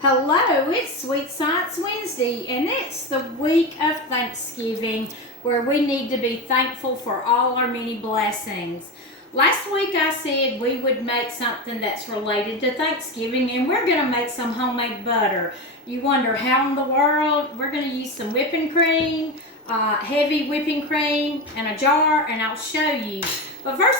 Hello, it's Sweet Science Wednesday, and it's the week of Thanksgiving where we need to be thankful for all our many blessings. Last week I said we would make something that's related to Thanksgiving, and we're going to make some homemade butter. You wonder how in the world? We're going to use some whipping cream, heavy whipping cream, and a jar, and I'll show you. But first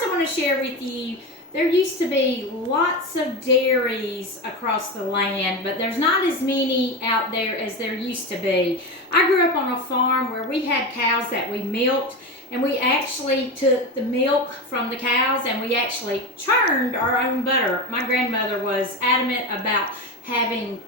I want to share with you, there used to be lots of dairies across the land, but there's not as many out there as there used to be. I grew up on a farm where we had cows that we milked, and we actually took the milk from the cows and we actually churned our own butter. My grandmother was adamant about having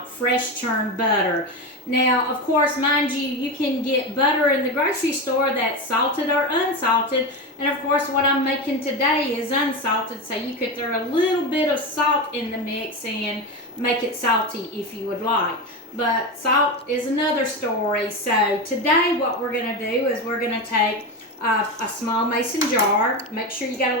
fresh churned butter. Now, of course, mind you, you can get butter in the grocery store that's salted or unsalted. And of course, what I'm making today is unsalted, so you could throw a little bit of salt in the mix and make it salty if you would like. But salt is another story. So today what we're going to do is we're going to take a small mason jar. Make sure you got a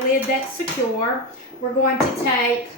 lid that's secure. We're going to take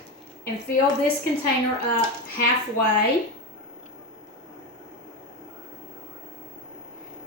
and fill this container up halfway.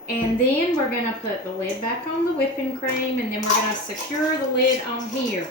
And then we're going to put the lid back on the whipping cream, and then we're going to secure the lid on here.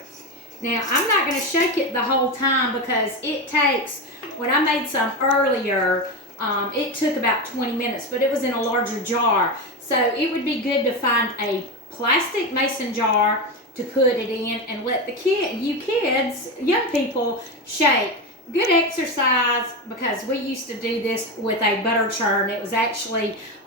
Now, I'm not going to shake it the whole time because it takes, when I made some earlier, it took about 20 minutes, but it was in a larger jar. So it would be good to find a plastic mason jar to put it in and let you kids, young people, shake. Good exercise, because we used to do this with a butter churn. It was actually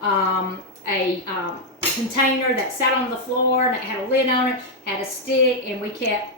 a container that sat on the floor, and it had a lid on it, had a stick, and we kept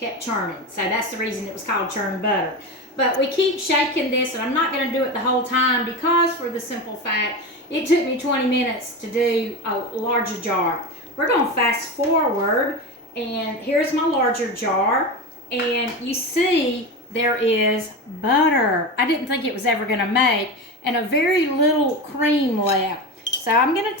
churning. So that's the reason it was called churned butter. But we keep shaking this, and I'm not going to do it the whole time because, for the simple fact, it took me 20 minutes to do a larger jar. We're going to fast forward, and here's my larger jar, and you see there is butter. I didn't think it was ever going to make, and a very little cream left. So I'm going to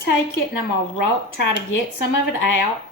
take it and I'm going to try to get some of it out.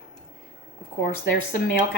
Of course, there's some milk.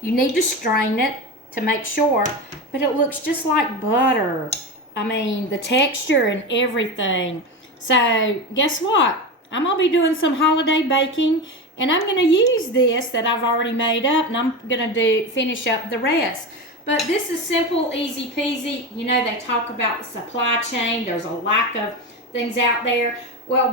You need to strain it to make sure, but it looks just like butter. I mean, the texture and everything. So guess what? I'm going to be doing some holiday baking, and I'm going to use this that I've already made up, and I'm going to finish up the rest. But this is simple, easy peasy. You know, they talk about the supply chain. There's a lack of things out there. Well,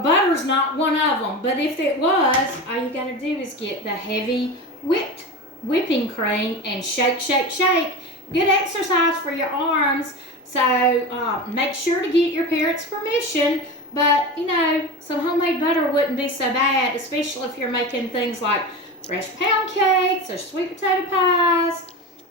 butter's not one of them. But if it was, all you got to do is get the heavy whipping cream and shake, shake, shake. Good exercise for your arms. So make sure to get your parents' permission. But, you know, some homemade butter wouldn't be so bad, especially if you're making things like fresh pound cakes or sweet potato pies.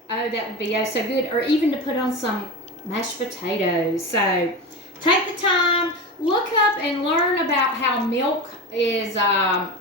Oh, that would be oh so good. Or even to put on some mashed potatoes. So take the time, look up and learn about how milk is, how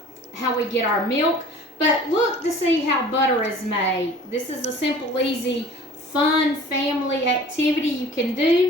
we get our milk. But look to see how butter is made. This is a simple, easy, fun family activity you can do.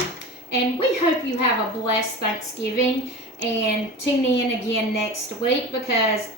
And we hope you have a blessed Thanksgiving. And tune in again next week, because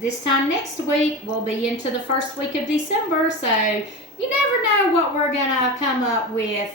this time next week we'll be into the first week of December. So you never know what we're going to come up with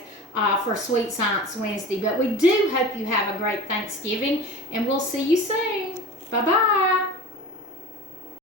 for Sweet Science Wednesday. But we do hope you have a great Thanksgiving, and we'll see you soon. Bye-bye.